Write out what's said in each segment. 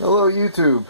Hello YouTube.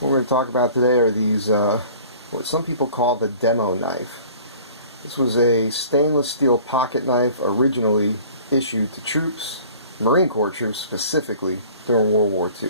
What we're going to talk about today are these, what some people call the demo knife. This was a stainless steel pocket knife originally issued to troops, Marine Corps troops specifically, during World War II.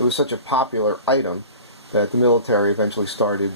It was such a popular item that the military eventually started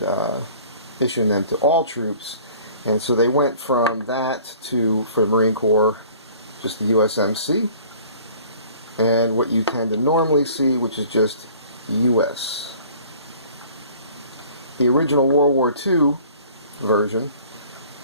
issuing them to all troops, and so they went from that to, for the Marine Corps, just the USMC, and what you tend to normally see, which is just US. The original World War II version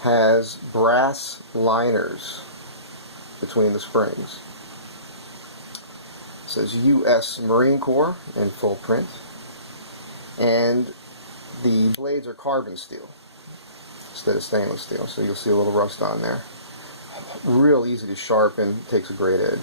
has brass liners between the springs. It says U.S. Marine Corps in full print, and the blades are carbon steel instead of stainless steel, so you'll see a little rust on there. Real easy to sharpen, takes a great edge.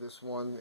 This one,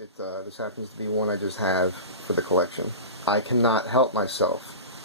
this happens to be one I just have for the collection. I cannot help myself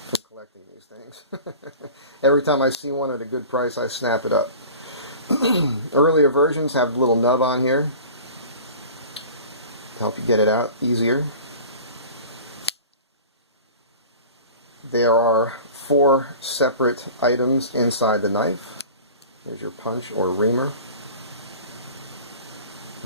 from collecting these things. Every time I see one at a good price, I snap it up. Earlier versions have a little nub on here to help you get it out easier. There are 4 separate items inside the knife. There's your punch or reamer.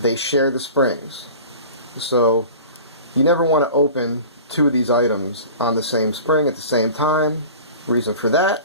They share the springs, so you never want to open 2 of these items on the same spring at the same time. Reason for that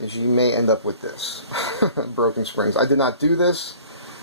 is you may end up with this. Broken springs. I did not do this.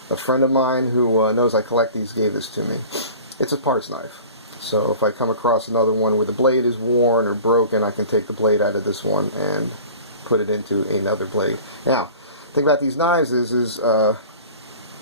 A friend of mine who knows I collect these gave this to me. It's a parts knife, so if I come across another one where the blade is worn or broken, I can take the blade out of this one and put it into another blade. Now, the thing about these knives is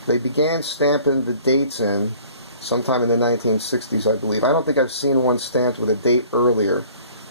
they began stamping the dates in sometime in the 1960s, I believe. I don't think I've seen one stamped with a date earlier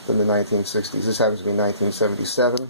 than the 1960s. This happens to be 1977.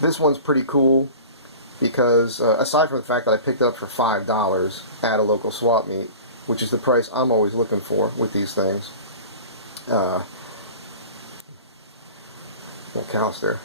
This one's pretty cool because, aside from the fact that I picked it up for $5 at a local swap meet, which is the price I'm always looking for with these things. McAllister.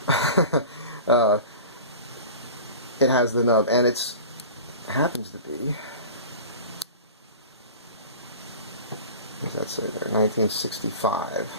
It has the nub, and it happens to be, what does that say there, 1965.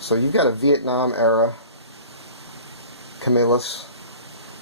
So you've got a Vietnam era Camillus.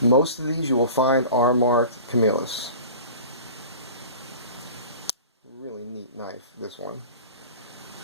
Most of these you will find are marked Camillus. Really neat knife, this one.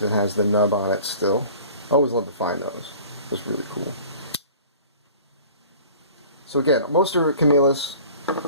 It has the nub on it still. Always love to find those. It's really cool. So again, most are Camillus.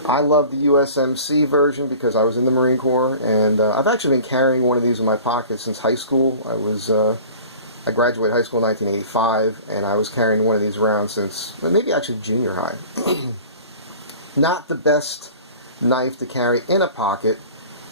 I love the USMC version because I was in the Marine Corps, and I've actually been carrying one of these in my pocket since high school. I graduated high school in 1985, and I was carrying one of these around since maybe actually junior high. Not the best knife to carry in a pocket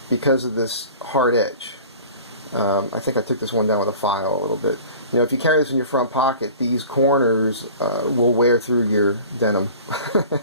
because of this hard edge. I think I took this one down with a file a little bit. You know, if you carry this in your front pocket, these corners will wear through your denim.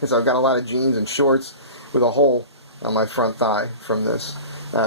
So I've got a lot of jeans and shorts with a hole on my front thigh from this,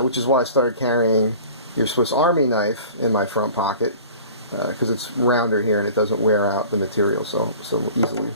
which is why I started carrying your Swiss Army knife in my front pocket, because it's rounder here and it doesn't wear out the material so easily.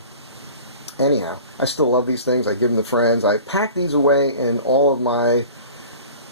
Anyhow, I still love these things. I give them to friends. I pack these away in all of my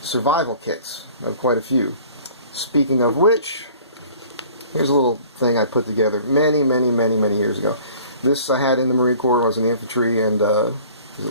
survival kits. I have quite a few. Speaking of which, here's a little thing I put together many years ago. This I had in the Marine Corps. I was in the infantry, and a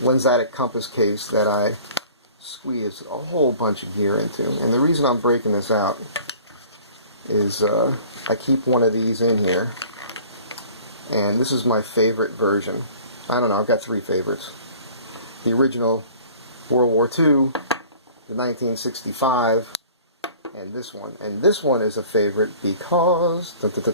lensatic compass case that I squeezed a whole bunch of gear into. And the reason I'm breaking this out is I keep one of these in here, and this is my favorite version. I don't know, I've got 3 favorites. The original World War II, the 1965, and this one. And this one is a favorite because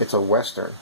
it's a Western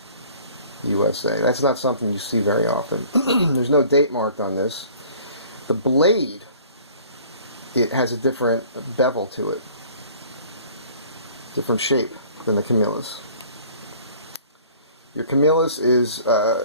USA. That's not something you see very often. There's no date marked on this. The blade, it has a different bevel to it. Different shape than the Camillus. Your Camillus is a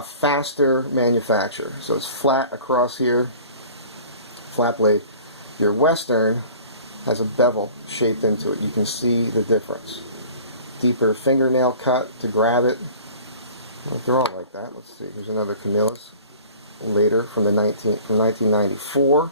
faster manufacture. So it's flat across here. Flat blade. Your Western has a bevel shaped into it. You can see the difference. Deeper fingernail cut to grab it. Like they're all like that. Let's see. Here's another Camillus later from 1994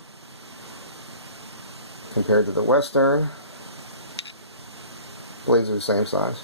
compared to the Western. Blades are the same size,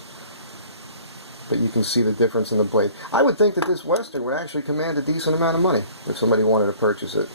but you can see the difference in the blade. I would think that this Western would actually command a decent amount of money if somebody wanted to purchase it.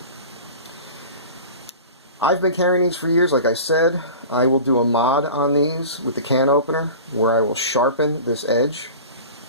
I've been carrying these for years. Like I said, I will do a mod on these with the can opener where I will sharpen this edge.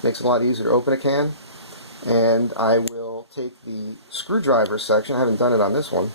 Makes it a lot easier to open a can. And I will take the screwdriver section, I haven't done it on this one,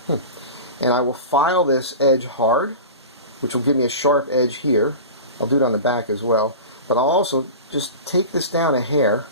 and I will file this edge hard, which will give me a sharp edge here. I'll do it on the back as well, but I'll also just take this down a hair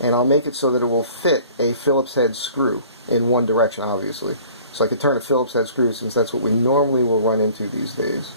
and I'll make it so that it will fit a Phillips head screw in one direction, obviously. So I could turn a Phillips head screw, since that's what we normally will run into these days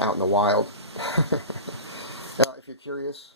out in the wild. Now, if you're curious,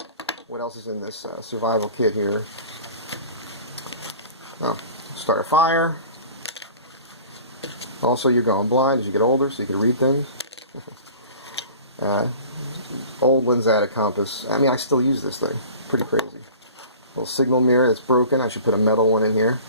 what else is in this survival kit here? Oh, start a fire. Also, you're going blind as you get older, so you can read things. Old Linzada compass. I mean, I still use this thing. Pretty crazy. Little signal mirror that's broken. I should put a metal one in here.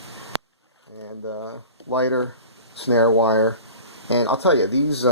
And lighter, snare wire. And I'll tell you, these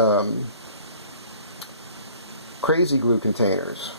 crazy glue containers.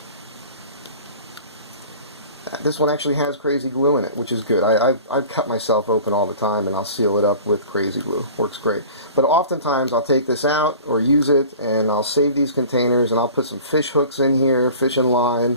This one actually has crazy glue in it, which is good. I've cut myself open all the time, and I'll seal it up with crazy glue. Works great. But oftentimes I'll take this out or use it, and I'll save these containers, and I'll put some fish hooks in here, fish and line,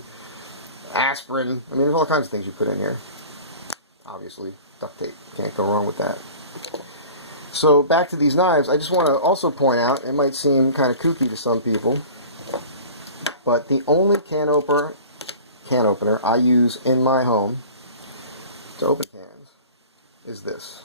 aspirin. I mean, there's all kinds of things you put in here. Obviously, duct tape. Can't go wrong with that. So back to these knives, I just want to also point out, it might seem kind of kooky to some people, but the only can opener I use in my home to open cans is this.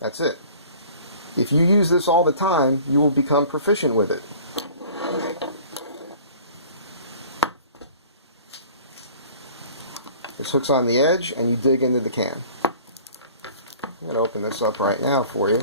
That's it. If you use this all the time, you will become proficient with it. This hooks on the edge and you dig into the can. I'm going to open this up right now for you,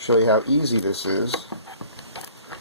show you how easy this is.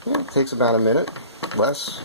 Yeah, it takes about a minute, less.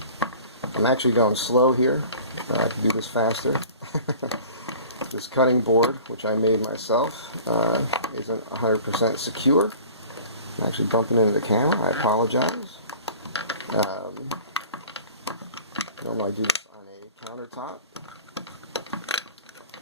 I'm actually going slow here. I can do this faster. This cutting board, which I made myself, isn't 100% secure. I'm actually bumping into the camera. I apologize. Normally I do this on a countertop.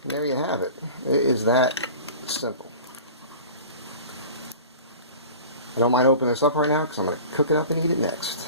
And there you have it. It is that simple. I don't mind opening this up right now because I'm going to cook it up and eat it next.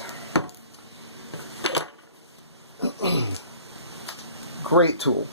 Great tool.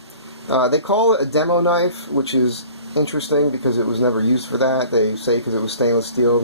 They call it a demo knife, which is interesting because it was never used for that. They say because it was stainless steel,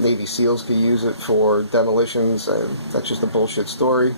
Navy SEALs could use it for demolitions. That's just a bullshit story.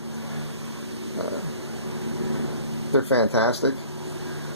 They're fantastic.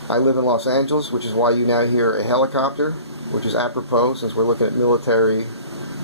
I live in Los Angeles, which is why you now hear a helicopter, which is apropos since we're looking at military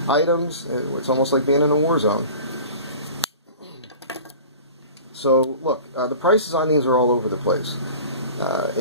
items. It's almost like being in a war zone. So look, the prices on these are all over the place.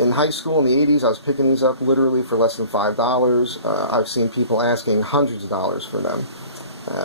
In high school in the 80s, I was picking these up literally for less than $5. I've seen people asking hundreds of dollars for them.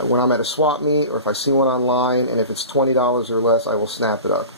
When I'm at a swap meet, or if I see one online, and if it's $20 or less, I will snap it up.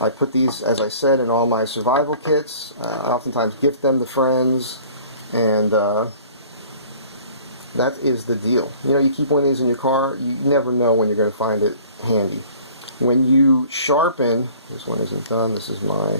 I put these, as I said, in all my survival kits. I oftentimes gift them to friends, and that is the deal. You know, you keep one of these in your car, you never know when you're going to find it handy. When you sharpen, this one isn't done, this is my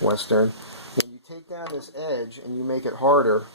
Western. When you take down this edge and you make it harder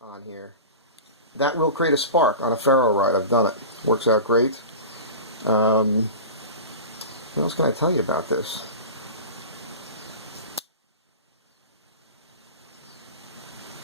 on here, that will create a spark on a ferro ride. I've done it. Works out great. What else can I tell you about this?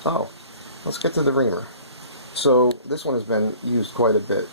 Oh, let's get to the Reamer. So this one has been used quite a bit.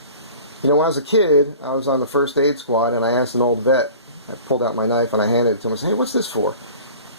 You know, when I was a kid, I was on the first aid squad, and I asked an old vet. I pulled out my knife and I handed it to him. I said, "Hey, what's this for?"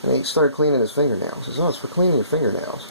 And he started cleaning his fingernails. He says, "Oh, it's for cleaning your fingernails."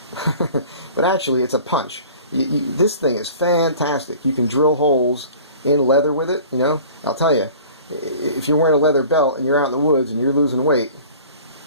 But actually, it's a punch. This thing is fantastic. You can drill holes in leather with it. You know, I'll tell you, if you're wearing a leather belt and you're out in the woods and you're losing weight,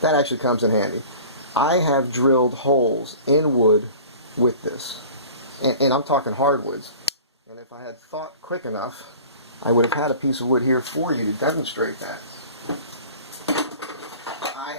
that actually comes in handy. I have drilled holes in wood with this, and I'm talking hardwoods. And if I had thought quick enough, I would have had a piece of wood here for you to demonstrate that. I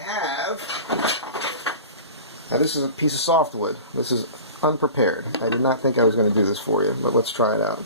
this is a piece of softwood. This is unprepared. I did not think I was going to do this for you, but let's try it out.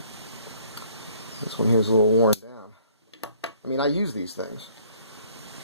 This one here is a little worn down. I mean, I use these things.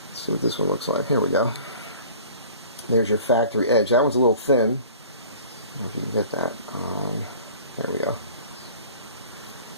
Let's see what this one looks like. Here we go. There's your factory edge. That one's a little thin. I don't know if you can get that. There we go.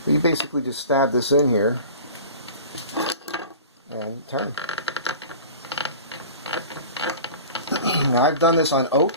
But you basically just stab this in here and turn. Now I've done this on oak.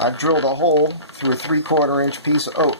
I've drilled a hole through a 3/4 inch piece of oak.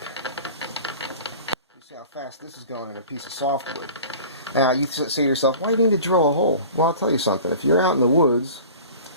You see how fast this is going in a piece of softwood. Now you say to yourself, why do you need to drill a hole? Well, I'll tell you something. If you're out in the woods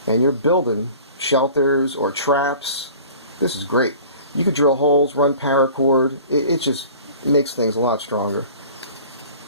and you're building shelters or traps, this is great. You could drill holes, run paracord. It just makes things a lot stronger.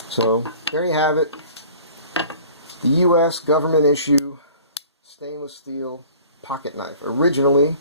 So there you have it. The U.S. government issue stainless steel pocket knife, originally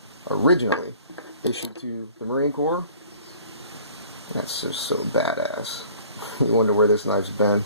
issued to the Marine Corps. That's just so badass. You wonder where this knife's been,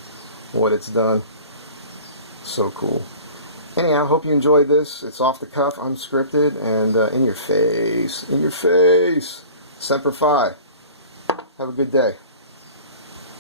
what it's done. So cool. Anyhow, hope you enjoyed this. It's off the cuff, unscripted, and in your face. Semper Fi. Have a good day.